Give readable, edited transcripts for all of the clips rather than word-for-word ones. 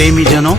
प्रेमी जनों,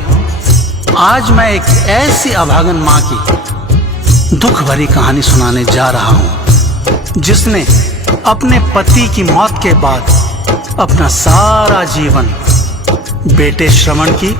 आज मैं एक ऐसी अभागन माँ की दुख भरी कहानी सुनाने जा रहा हूँ जिसने अपने पति की मौत के बाद अपना सारा जीवन बेटे श्रवण की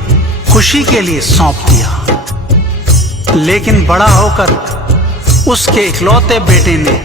खुशी के लिए सौंप दिया। लेकिन बड़ा होकर उसके इकलौते बेटे ने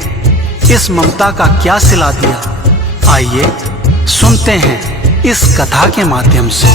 इस ममता का क्या सिला दिया, आइए सुनते हैं इस कथा के माध्यम से।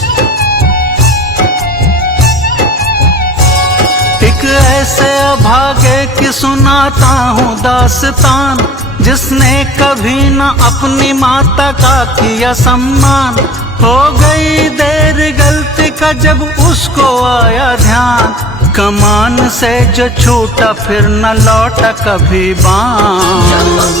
एक ऐसे अभागे की सुनाता हूँ दास्तान, जिसने कभी न अपनी माता का किया सम्मान। हो गई देर गलती का जब उसको आया ध्यान, कमान से जो छूटा फिर न लौटा कभी बाण।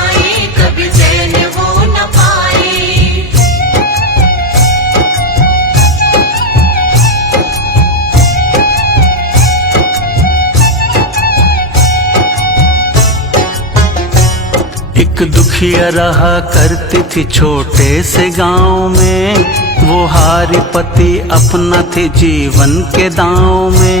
एक दुखिया रहा करती थी छोटे से गांव में, वो हारी पति अपना थी जीवन के दांव में।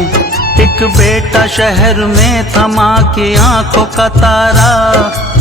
एक बेटा शहर में था माँ की आंखों का तारा,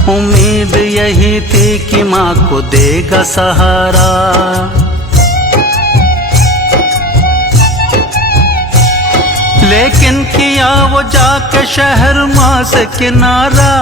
उम्मीद यही थी कि माँ को देगा सहारा। लेकिन किया वो जाके शहर माँ से किनारा,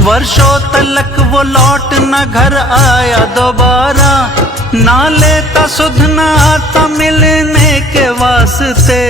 वर्षों तलक वो लौट न घर आया दोबारा। ना लेता सुध न आता मिलने के वास्ते,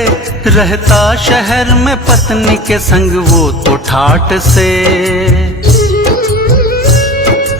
रहता शहर में पत्नी के संग वो तो ठाठ से।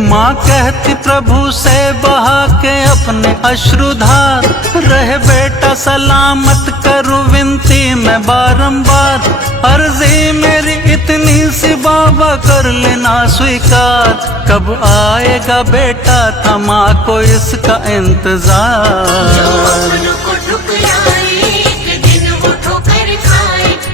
माँ कहती प्रभु से बहा के अपने अश्रुधार, रहे बेटा सलामत करूं विनती में बारंबार। अर्जी मेरी इतनी सी बाबा कर लेना स्वीकार, कब आएगा बेटा था माँ को इसका इंतजार।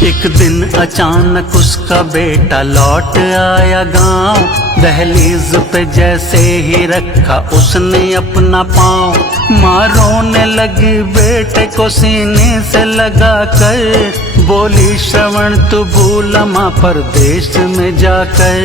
एक दिन अचानक उसका बेटा लौट आया गांव, दहलीज पे जैसे ही रखा उसने अपना पाँव। माँ रोने लगी बेटे को सीने से लगा कर, बोली श्रवण तू भूला माँ परदेश में जाकर।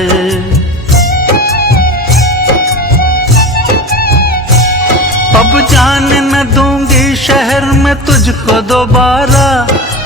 अब जाने न दूंगी शहर में तुझको दोबारा,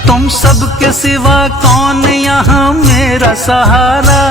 तुम सबके सिवा कौन यहाँ मेरा सहारा।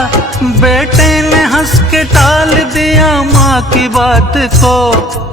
बेटे ने हंस के टाल दिया माँ की बात को,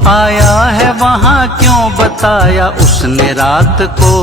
आया है वहाँ क्यों बताया उसने रात को।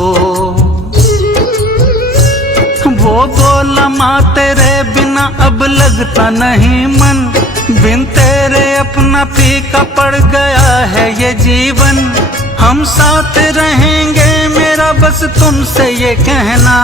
वो बोला माँ तेरे बिना अब लगता नहीं मन, बिन तेरे अपना फीका पड़ गया है ये जीवन। हम साथ रहेंगे मेरा बस तुमसे ये कहना,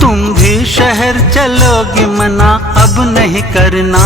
तुम भी शहर चलोगी मना अब नहीं करना।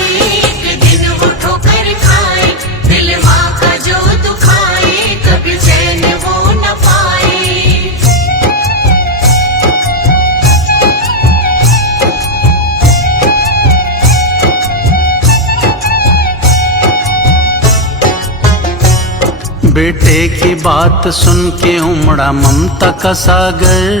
बेटे की बात सुन के उमड़ा ममता का सागर,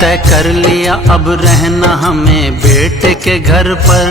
तय कर लिया अब रहना हमें बेटे के घर पर।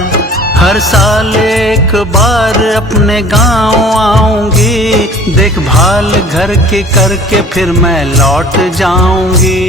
हर साल एक बार अपने गांव आऊंगी, देखभाल घर की करके फिर मैं लौट जाऊंगी।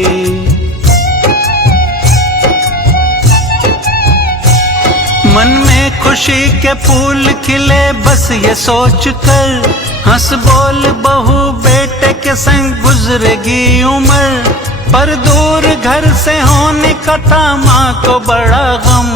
मन में खुशी के फूल खिले बस ये सोच कर, हंस बोल बहू बेटे के संग गुजरेगी उम्र। पर दूर घर से होने का था माँ को बड़ा गम,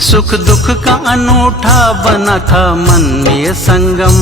सुख दुख का अनूठा बना था मन में संगम।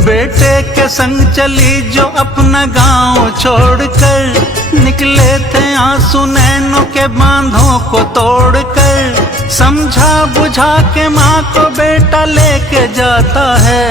बेटे के के संग चली जो अपना गांव छोड़कर, निकले थे आंसू नैनों के बांधों को तोड़कर। समझा बुझा के माँ को बेटा लेके जाता है,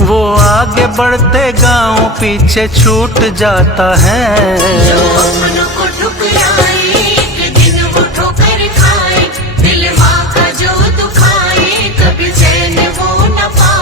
वो आगे बढ़ते गांव पीछे छूट जाता है। जो अपनों को ठुकराए एक दिन वो ठोकर खाए, दिल माँ का जो दुखाए कभी चैन वो न पाए।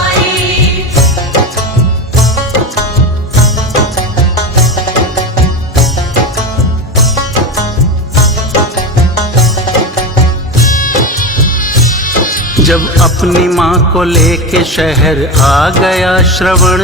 जब अपनी माँ को लेके शहर आ गया श्रवण,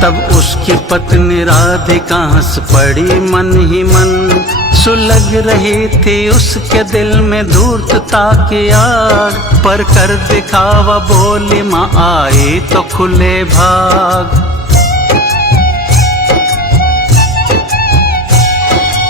तब उसकी पत्नी राधिका हंस पड़ी मन ही मन। सुलग रही थी उसके दिल में धूर्तता की आग, पर कर दिखावा बोली माँ आई तो खुले भाग।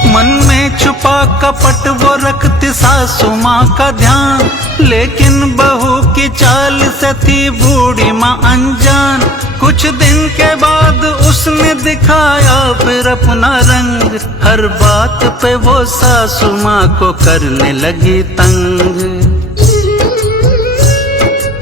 मन में छुपा कपट वो रखती सासू माँ का ध्यान, लेकिन बहू की चाल से थी बूढ़ी माँ अनजान। कुछ दिन के बाद उसने दिखाया फिर अपना रंग, हर बात पे वो सासू माँ को करने लगी तंग।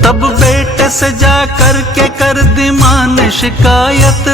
तब बेटे से जा करके कर दी माँ ने शिकायत,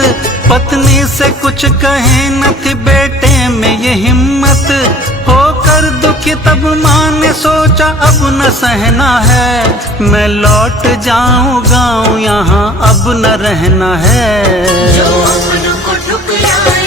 पत्नी से कुछ कहे न थी बेटे में ये हिम्मत। होकर दुखी तब माँ ने सोचा अब न सहना है, मैं लौट जाऊं गाँव यहाँ अब न रहना है। जो अपनों को ठुकराए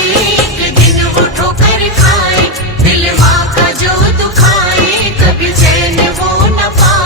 एक दिन वो ठोकर खाए, दिल माँ का जो दुखाए कभी चैन वो न पाए।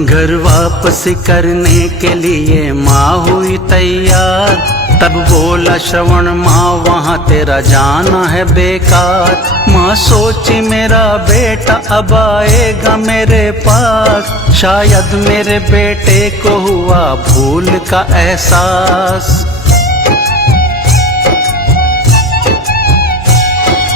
घर वापस करने के लिए माँ हुई तैयार, तब बोला श्रवण माँ वहाँ तेरा जाना है बेकार। माँ सोची मेरा बेटा अब आएगा मेरे पास, शायद मेरे बेटे को हुआ भूल का एहसास।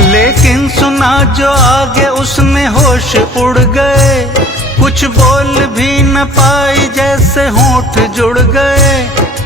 लेकिन सुना जो आगे उसने होश उड़ गए, कुछ बोल भी न पाई जैसे होंठ जुड़ गए।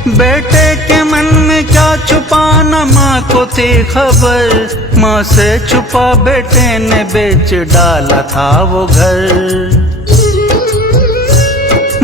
बेटे के मन में क्या छुपाना माँ को थी खबर, माँ से छुपा बेटे ने बेच डाला था वो घर।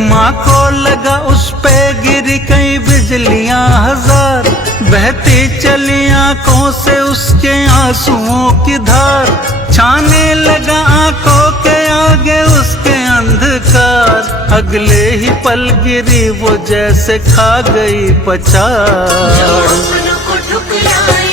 माँ को लगा उस पे गिरी कई बिजलियां हजार, बहती चली आंखों से उसके आंसुओं की धार। छाने लगा आंखों के आगे उसके अंधकार, अगले ही पल गिरी वो जैसे खा गई पछाड़। जो अपनों को ठुकराए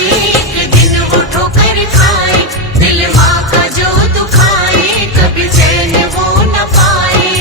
एक दिन वो ठोकर खाए, दिल माँ का जो दुखाए कभी चैन वो न पाए।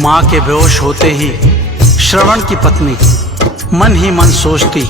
माँ के बेहोश होते ही श्रवण की पत्नी मन ही मन सोचती,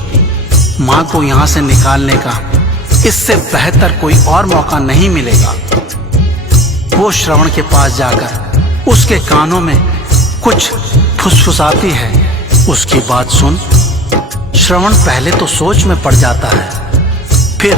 माँ को यहाँ से निकालने का इससे बेहतर कोई और मौका नहीं मिलेगा। वो श्रवण के पास जाकर उसके कानों में कुछ फुसफुसाती है। उसकी बात सुन श्रवण पहले तो सोच में पड़ जाता है, फिर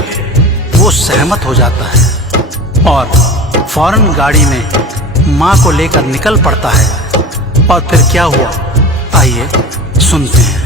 वो सहमत हो जाता है और फौरन गाड़ी में माँ को लेकर निकल पड़ता है। और फिर क्या हुआ आइए सुनते हैं।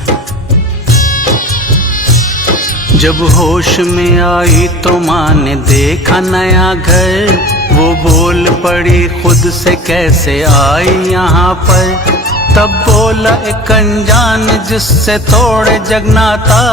जब होश में आई तो माँ ने देखा नया घर, वो बोल पड़ी खुद से कैसे आई यहाँ पर। तब बोला एक अनजान जिससे थोड़े जगना था,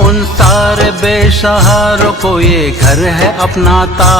उन सारे बेसहारों को ये घर है अपनाता।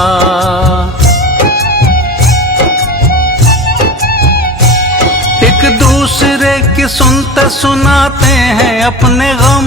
एक दूसरे की सुनते सुनाते हैं अपने गम,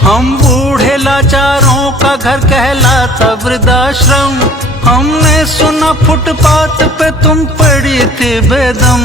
हम बूढ़े लाचारों का घर कहलाता वृद्धाश्रम। हमने सुना फुटपाथ पे तुम पड़ी थी बेदम,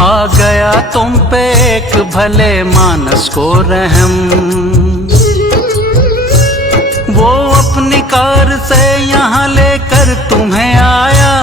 आ गया तुम पे एक भले मानस को रहम। वो अपनी कार से यहाँ लेकर तुम्हें आया,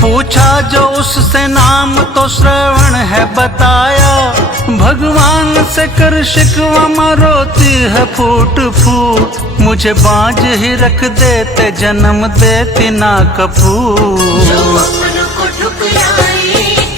पूछा जो उससे नाम उसको श्रवण है बताया, भगवान से कर शिकवा मरोती है फूट फूट, मुझे बांझ ही रख देते जन्म देती ना कपूर। जो मन को ठुकराए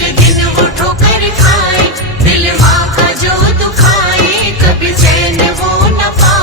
एक दिन वो ठोकर खाए, दिल माँ का जो दुखाए कभी चैन वो न पाए।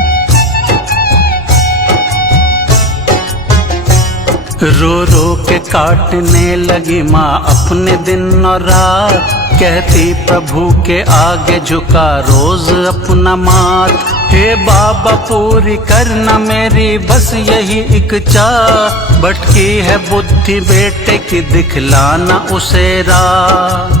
रो रो के काटने लगी माँ अपने दिन और रात, कहती प्रभु के आगे झुका रोज अपना माथ। हे बाबा पूरी करना मेरी बस यही एक चाह, भटकी है बुद्धि बेटे की दिखलाना उसे राह।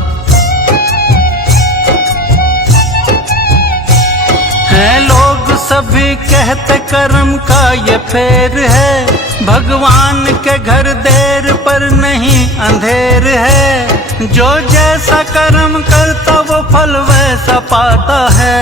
है लोग सभी कहते कर्म का ये फेर है, भगवान के घर देर पर नहीं अंधेर है, जो जैसा कर्म करता वो फल वैसा पाता है,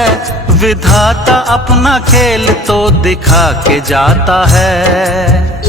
विधाता अपना खेल तो दिखा के जाता है।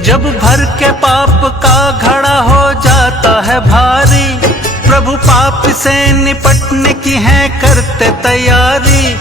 जब भर के पाप का घड़ा हो जाता है भारी, प्रभु पाप से निपटने की है करते तैयारी,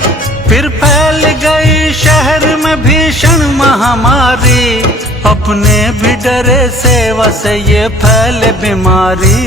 फिर फैल गई शहर में भीषण महामारी, अपने भी डरे सेवा से ये फैले बीमारी।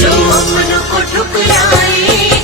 जो मन को ठुकराए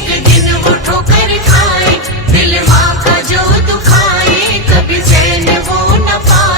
एक दिन वो ठोकर खाए, दिल माँ का जो दुखाए कभी चैन वो न पाए।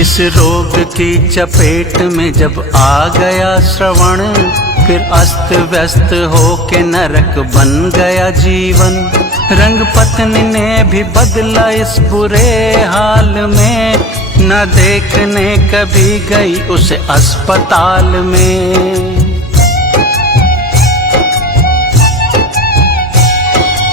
इस रोग की चपेट में जब आ गया श्रवण, फिर अस्त व्यस्त हो के नरक बन गया जीवन। रंग पत्नी ने भी बदला इस बुरे हाल में, न देखने कभी गई उसे अस्पताल में।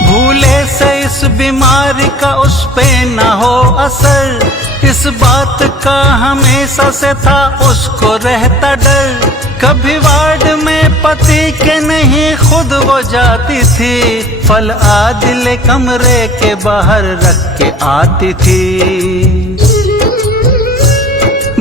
भूले से इस बीमारी का उस पे न हो असर, इस बात का हमेशा से था उसको रहता डर। कभी वार्ड में पति के नहीं खुद वो जाती थी, फल आदिले कमरे के बाहर रख के आती थी।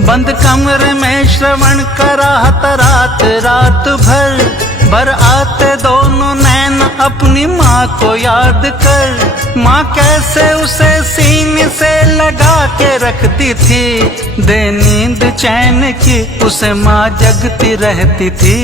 बंद कमरे में श्रवण कराता रात रात भर आते दोनों नैन अपनी माँ को याद कर। माँ कैसे उसे सीने से लगा के रखती थी, दे नींद चैन की उसे माँ जगती रहती थी।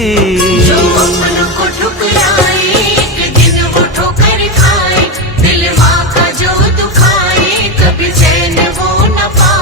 जो मन को ठुकराए एक दिन वो ठोकर खाए, दिल माँ का जो दुखाए कभी चैन वो न पाए।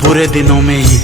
बुरे दिनों में ही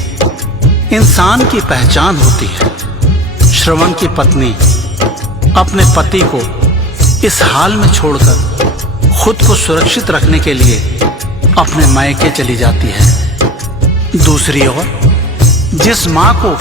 इंसान की पहचान होती है। श्रवण की पत्नी अपने पति को इस हाल में छोड़कर खुद को सुरक्षित रखने के लिए अपने मायके चली जाती है। दूसरी ओर जिस माँ को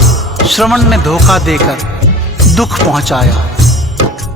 श्रवण ने धोखा देकर दुख पहुंचाया,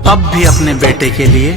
अब भी अपने बेटे के लिए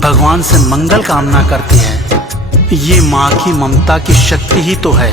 भगवान से मंगल कामना करती है। ये माँ की ममता की शक्ति ही तो है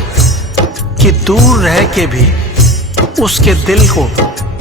कि दूर रह के भी उसके दिल को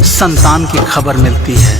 संतान की खबर मिलती है।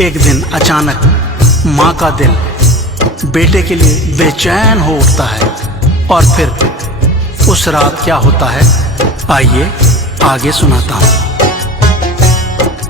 एक दिन अचानक माँ का दिल बेटे के लिए बेचैन हो उठता है, और फिर उस रात क्या होता है आइए आगे सुनाता हूँ।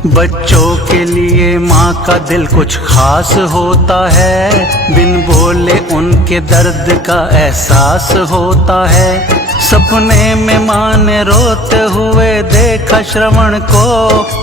बच्चों के लिए माँ का दिल कुछ खास होता है, बिन बोले उनके दर्द का एहसास होता है। सपने में माँ ने रोते हुए देखा श्रवण को,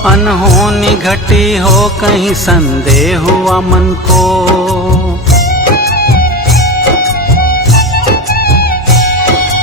अनहोनी घटी हो कहीं संदेह हुआ मन को।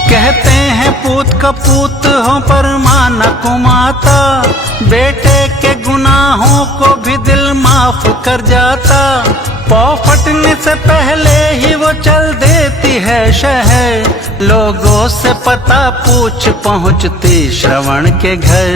कहते हैं पूत का पूत हो पर माँ न कुमाता, बेटे के गुनाहों को भी दिल माफ कर जाता। पाँव फटने से पहले ही वो चल देती है शहर, लोगों से पता पूछ पहुँचती श्रवण के घर।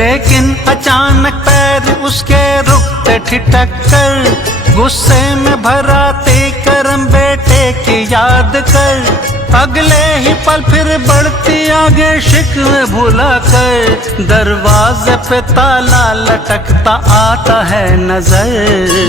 लेकिन अचानक पैर उसके रुकते ठिठक कर, गुस्से में भराते करम बेटे की याद कर। अगले ही पल फिर बढ़ती आगे शिकवे भुला कर, दरवाजे पे ताला लटकता आता है नजर।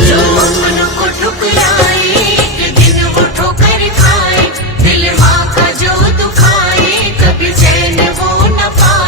जो मन को ठुकराए एक दिन वो ठोकर खाए, दिल माँ का जो दुखाए कभी चैन वो न पाए।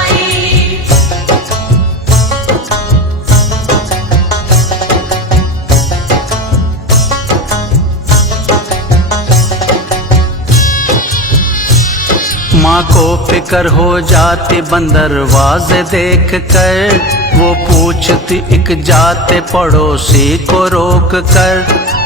माँ को फिक्र हो जाती बंदरवाजे देख कर, वो पूछती एक जाते पड़ोसी को रोक कर,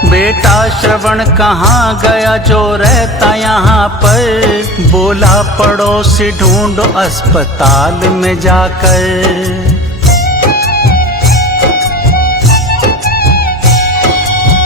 बेटा श्रवण कहाँ गया जो रहता यहाँ पर। बोला पड़ोसी ढूंढो अस्पताल में जाकर।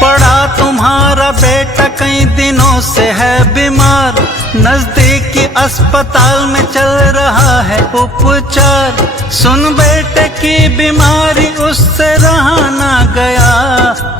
पड़ा तुम्हारा बेटा कई दिनों से है बीमार, नजदीकी अस्पताल में चल रहा है उपचार। सुन बेटे की बीमारी उससे रहा ना गया,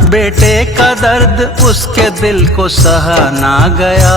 बेटे का दर्द उसके दिल को सहा ना गया।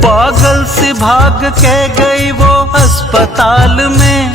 पागल सी भाग के गई वो अस्पताल में,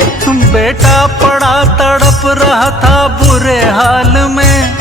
बेटा पड़ा तड़प रहा था बुरे हाल में।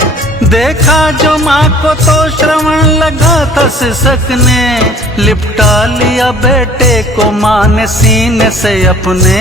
देखा जो माँ को तो श्रवण लगा था सिसकने, लिपटा लिया बेटे को माँ ने सीने से अपने।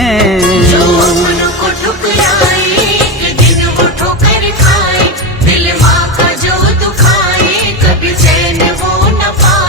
जो मन को ठुकराए एक दिन वो ठोकर खाए, दिल माँ का जो दुखाए कभी चैन वो न पाए।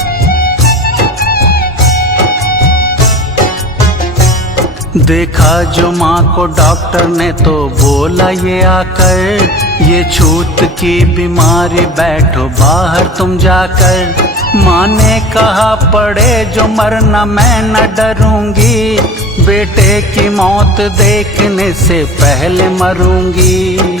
देखा जो माँ को डॉक्टर ने तो बोला ये आकर, ये छूत की बीमारी बैठो बाहर तुम जाकर। माँ ने कहा पड़े जो मरना मैं न डरूंगी, बेटे की मौत देखने से पहले मरूंगी।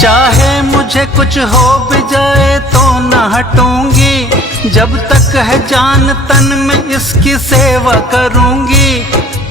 चाहे मुझे कुछ हो भी जाए तो न हटूंगी, जब तक है जान तन में इसकी सेवा करूंगी।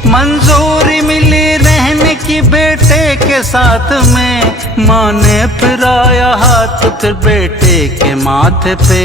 मंजूरी मिली रहने की बेटे के साथ में, माँ ने फिराया हाथ फिर बेटे के माथे पे।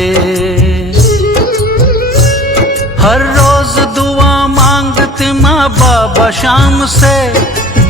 हर रोज दुआ मांगती माँ बाबा शाम से,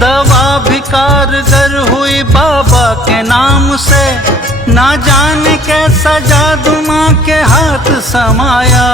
दवा भी कारगर हुई बाबा के नाम से। ना जाने कैसा जादू माँ के हाथ समाया,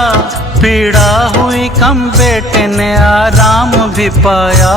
पीड़ा हुई कम बेटे ने आराम भी पाया।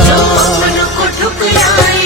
जो मन को ठुकराए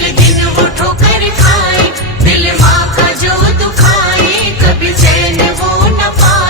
एक दिन वो ठोकर खाए, दिल माँ का जो दुखाए कभी चैन वो न पाए।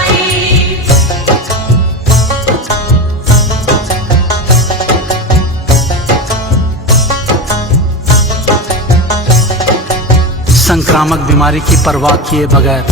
संक्रामक बीमारी की परवाह किए बगैर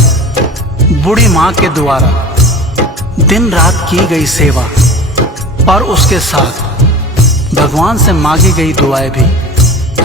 बूढ़ी माँ के द्वारा दिन रात की गई सेवा और उसके साथ भगवान से मांगी गई दुआएं भी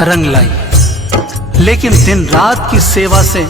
रंग लाई। लेकिन दिन रात की सेवा से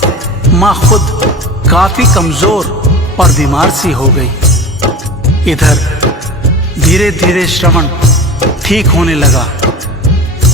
माँ खुद काफी कमजोर और बीमार सी हो गई। इधर धीरे धीरे श्रवण ठीक होने लगा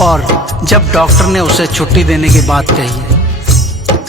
और जब डॉक्टर ने उसे छुट्टी देने की बात कही,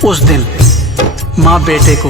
उस दिन माँ बेटे को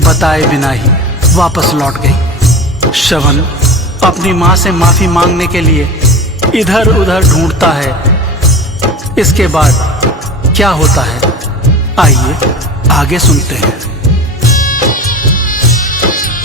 बताए बिना ही वापस लौट गई। श्रवण अपनी माँ से माफी मांगने के लिए इधर उधर ढूंढता है। इसके बाद क्या होता है, आइए आगे सुनते हैं।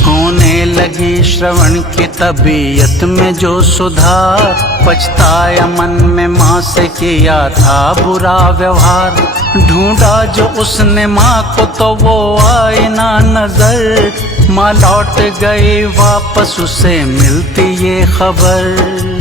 होने लगी श्रवण की तबीयत में जो सुधार, पछताया मन में माँ से किया था बुरा व्यवहार। ढूंढा जो उसने माँ को तो वो आई ना नजर, माँ लौट गई वापस उसे मिलती ये खबर।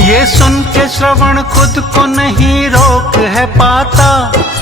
ये सुन के श्रवण खुद को नहीं रोक है पाता,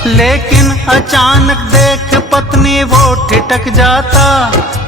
लेकिन अचानक देख पत्नी वो ठिठक जाता।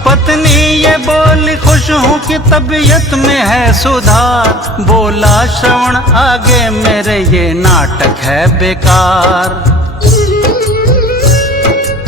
पत्नी ये बोली खुश खुश हूँ कि तबीयत में है सुधार। बोला श्रवण आगे मेरे ये नाटक है बेकार।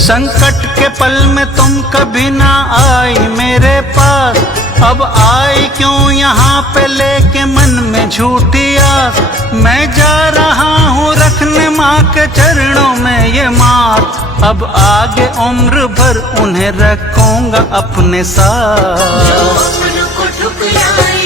संकट के पल में तुम कभी ना आई मेरे पास, अब आई क्यों यहाँ पे लेके मन में झूठी आस। मैं जा रहा हूँ रखने माँ के चरणों में ये मात, अब आगे उम्र भर उन्हें रखूंगा अपने साथ। जो मन को ठुकराए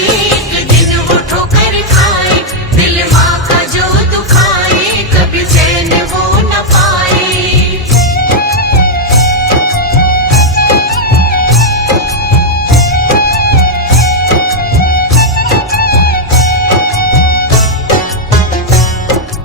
एक दिन वो ठोकर खाए, दिल माँ का जो दुखाए कभी चैन वो न पाए।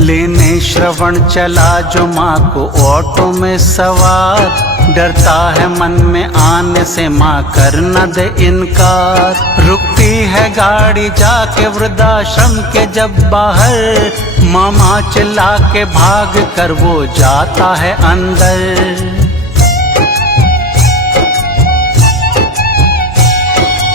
लेने श्रवण चला जो माँ को ऑटो में सवार। डरता है मन में आने से माँ कर न दे इनकार। रुकती है गाड़ी जाके वृद्धाश्रम के जब बाहर, मामा चिल्ला के भाग कर वो जाता है अंदर।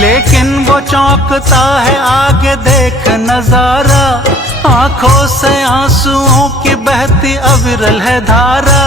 लेकिन वो चौंकता है आगे देख नजारा, आंखों से आंसुओं की बहती अविरल है धारा।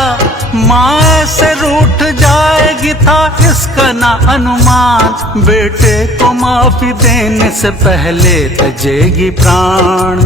माँ से रूठ जाएगी था इसका ना अनुमान, बेटे को माफी देने से पहले तजेगी प्राण।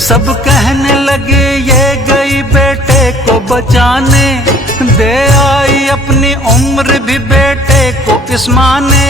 सब कहने लगे ये गई बेटे को बचाने, दे आई अपनी उम्र भी बेटे को इस माँ ने।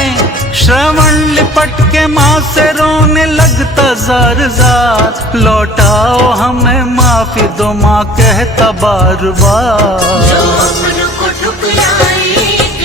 श्रवण लिपट के माँ से रोने लगता जार जार, लौटाओ हमें माफी दो माँ कहता बार बार। जो मन को ठुकराए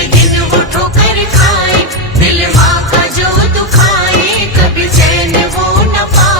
एक दिन वो ठोकर खाए, दिल माँ का जो दुखाए कभी चैन वो न पाए।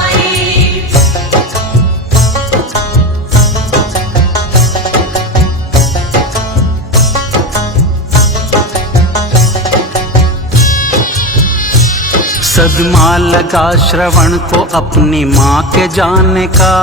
सदमा लगा श्रवण को अपनी माँ के जाने का,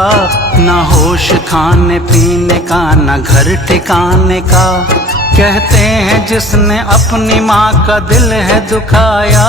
न होश खाने पीने का न घर ठिकाने का। कहते हैं जिसने अपनी माँ का दिल है दुखाया,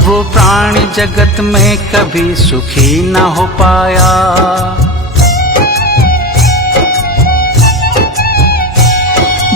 वो प्राणी जगत में कभी सुखी न हो पाया।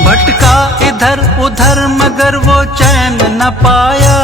भटका इधर उधर मगर वो चैन न पाया,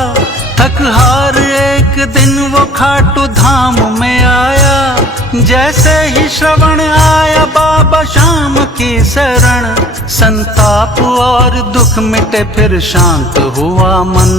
थक हार एक दिन वो खाटू धाम में आया। जैसे ही श्रवण आया बाबा श्याम की शरण, संताप और दुख मिटे फिर शांत हुआ मन।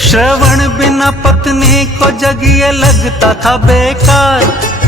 श्रवण बिना पत्नी को जग ये लगता था बेकार,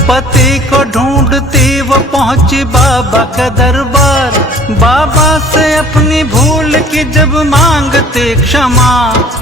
पति को ढूंढती वो पहुंची बाबा के दरबार। बाबा से अपनी भूल की जब मांगती क्षमा,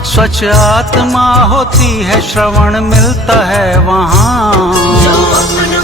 स्वच्छ आत्मा होती है श्रवण मिलता है वहाँ। जो मन